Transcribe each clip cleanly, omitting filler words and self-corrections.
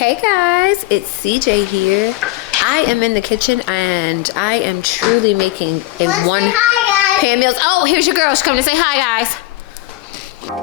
Hey guys, it's CJ here. I am in the kitchen and I am truly making a one-pan meals. Oh, here's your girl. She's coming to say hi, guys.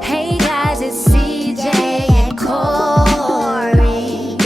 Hey guys, it's CJ and Corey.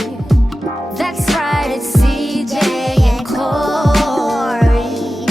That's right, it's CJ and Corey.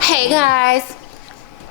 Hey guys.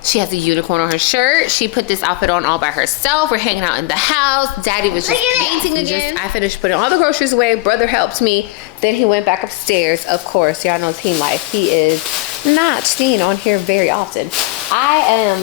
She has a unicorn on her shirt. She put this outfit on all by herself. We're hanging out in the house. Daddy was just painting again. I finished putting all the groceries away. Brother helped me. Then he went back upstairs. Of course, y'all know teen life. He is not seen on here very often. I am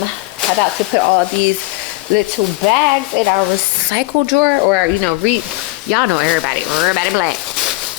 about to put all of these little bags in our recycle drawer, or y'all know everybody black.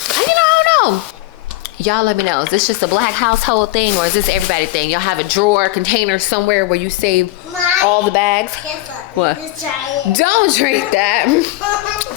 I don't know. Y'all let me know, is this just a black household thing, or is this everybody thing? Y'all have a drawer, container somewhere where you save all the bags? What? Don't drink that.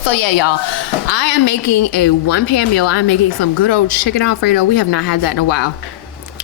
So yeah, y'all, I am making a one-pan meal. I'm making some good old chicken Alfredo. We have not had that in a while.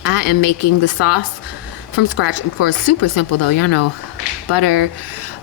I am making the sauce from scratch. Of course, super simple though. Y'all know, butter,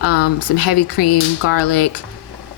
some heavy cream, garlic,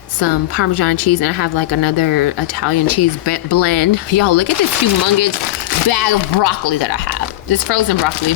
some Parmesan cheese, and I have like another Italian cheese blend. Y'all, look at this humongous bag of broccoli that I have. This frozen broccoli,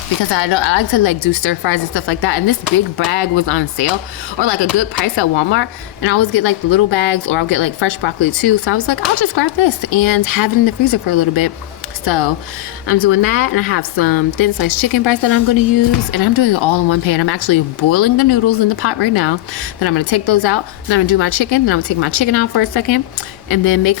because I like to like do stir fries and stuff like that. And this big bag was on sale, or like a good price at Walmart. And I always get like the little bags, or I'll get like fresh broccoli too. So I was like, I'll just grab this and have it in the freezer for a little bit. So I'm doing that, and I have some thin sliced chicken breast that I'm going to use, and I'm doing it all in one pan. I'm actually boiling the noodles in the pot right now. Then I'm going to take those out, then I'm going to do my chicken, then I'm going to take my chicken out for a second, and then make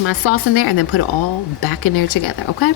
my sauce in there, and then put it all back in there together, okay?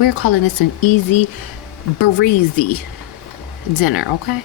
We're calling this an easy breezy dinner, okay?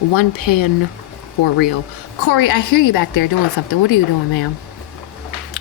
One pan for real. Corey, I hear you back there doing something. What are you doing, ma'am?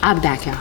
I'll be back, y'all.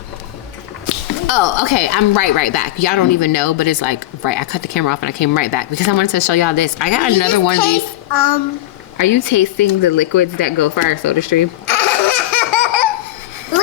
Oh, okay, I'm right back. Y'all don't even know, but it's like, right, I cut the camera off and I came right back because I wanted to show y'all this. I got another one of these. Are you tasting the liquids that go for our soda stream? Look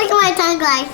at my tongue, guys.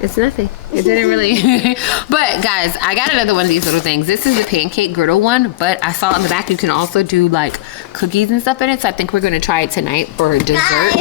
It's nothing. It didn't really. But guys, I got another one of these little things. This is the pancake griddle one, but I saw in the back you can also do like cookies and stuff in it. So I think we're gonna try it tonight for dessert.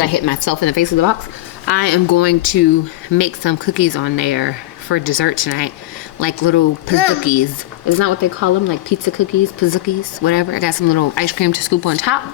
I hit myself in the face with the box. I am going to make some cookies on there for dessert tonight, like little pizookies. Isn't that what they call them? Like pizza cookies, pizookies, whatever. I got some little ice cream to scoop on top.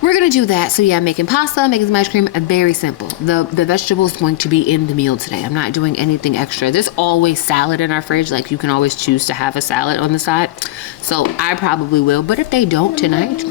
We're gonna do that. So yeah, making pasta, making some ice cream, very simple. The vegetables going to be in the meal today. I'm not doing anything extra. There's always salad in our fridge. Like you can always choose to have a salad on the side. So I probably will, but if they don't tonight,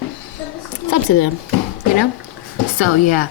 it's up to them, you know? So yeah,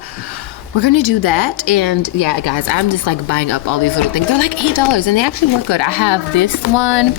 we're gonna do that. And yeah, guys, I'm just like buying up all these little things. They're like $8 and they actually work good. I have this one,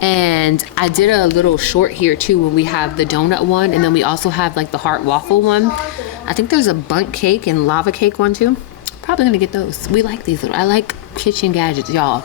and I did a little short here too where we have the donut one, and then we also have like the heart waffle one. I think there's a bundt cake and lava cake one too. Probably gonna get those. We like these little, I like kitchen gadgets, y'all.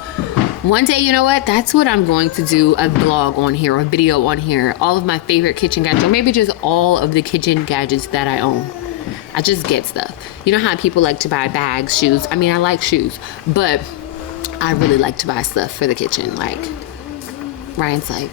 One day, you know what, that's what I'm going to do, a vlog on here, or a video on here, all of my favorite kitchen gadgets, or maybe just all of the kitchen gadgets that I own. I just get stuff. You know how people like to buy bags, shoes? I mean, I like shoes, but I really like to buy stuff for the kitchen. Like, Ryan's like,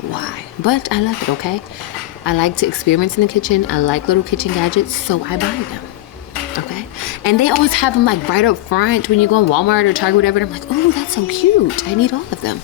why? But I love it, okay? I like to experiment in the kitchen. I like little kitchen gadgets, so I buy them, okay? And they always have them like right up front when you go on Walmart or Target, whatever. And I'm like, oh, that's so cute. I need all of them.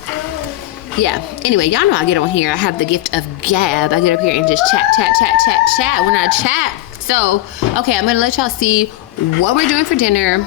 Yeah, anyway, y'all know I get on here. I have the gift of gab. I get up here and just chat when I chat. So, okay, I'm gonna let y'all see what we're doing for dinner.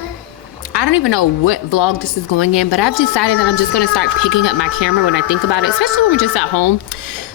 I don't even know what vlog this is going in, but I've decided that I'm just gonna start picking up my camera when I think about it, especially when we're just at home,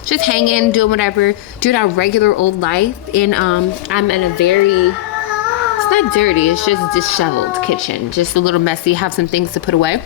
just hanging, doing whatever, doing our regular old life. And I'm in a very, it's not dirty, it's just disheveled kitchen, just a little messy, have some things to put away.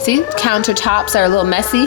See, countertops are a little messy.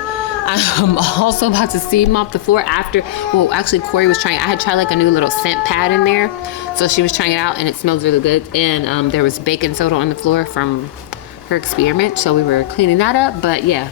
I'm also about to steam mop the floor after, well, actually Corey was trying, I had tried like a new little scent pad in there. So she was trying it out and it smells really good. And there was baking soda on the floor from her experiment. So we were cleaning that up, but yeah.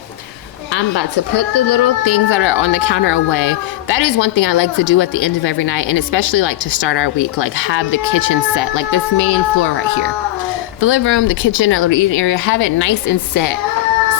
I'm about to put the little things that are on the counter away. That is one thing I like to do at the end of every night, and especially like to start our week, like have the kitchen set, like this main floor right here. The living room, the kitchen, that little eating area, have it nice and set.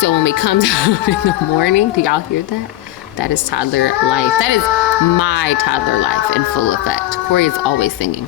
So when we come down in the morning, do y'all hear that? That is toddler life. That is my toddler life in full effect. Corey is always singing.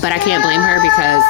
But I can't blame her because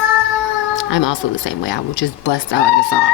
I'm also the same way. I would just bust out in a song.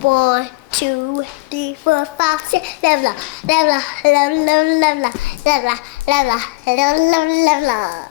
1, 2, 3, 4, 5, 6, la la la la la la la la la la la la la.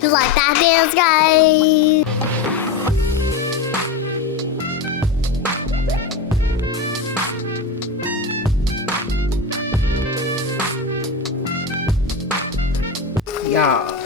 You like that dance, guys? Y'all,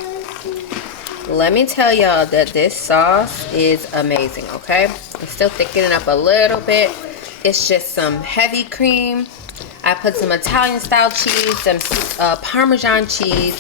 let me tell y'all that this sauce is amazing, okay? It's still thickening up a little bit. It's just some heavy cream. I put some Italian style cheese, some Parmesan cheese,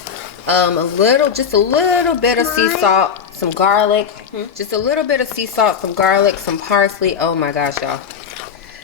just a little bit of sea salt, some garlic, just a little bit of sea salt, some garlic, some parsley. Oh my gosh, y'all.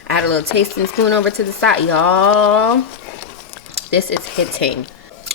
I had a little tasting spoon over to the side, y'all. This is hitting.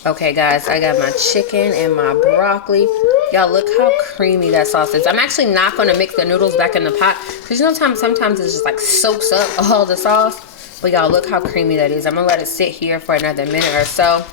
Okay guys, I got my chicken and my broccoli. Y'all, look how creamy that sauce is. I'm actually not going to mix the noodles back in the pot because you know sometimes it just like soaks up all the sauce. But y'all, look how creamy that is. I'm going to let it sit here for another minute or so.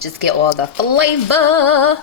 Just get all the flavor.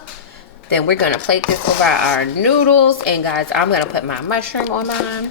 Then we're going to plate this over our noodles. And guys, I'm going to put my mushroom on mine.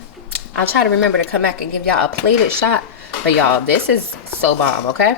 I'll try to remember to come back and give y'all a plated shot. But y'all, this is so bomb, okay?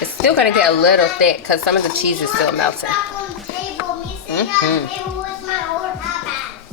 It's still gonna get a little thick because some of the cheese is still melting.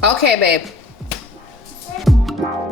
Okay, babe.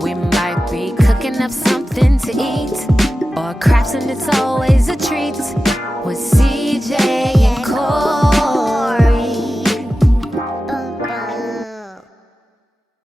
We might be cooking up something to eat, or crafts, and it's always a treat with CJ and Cole.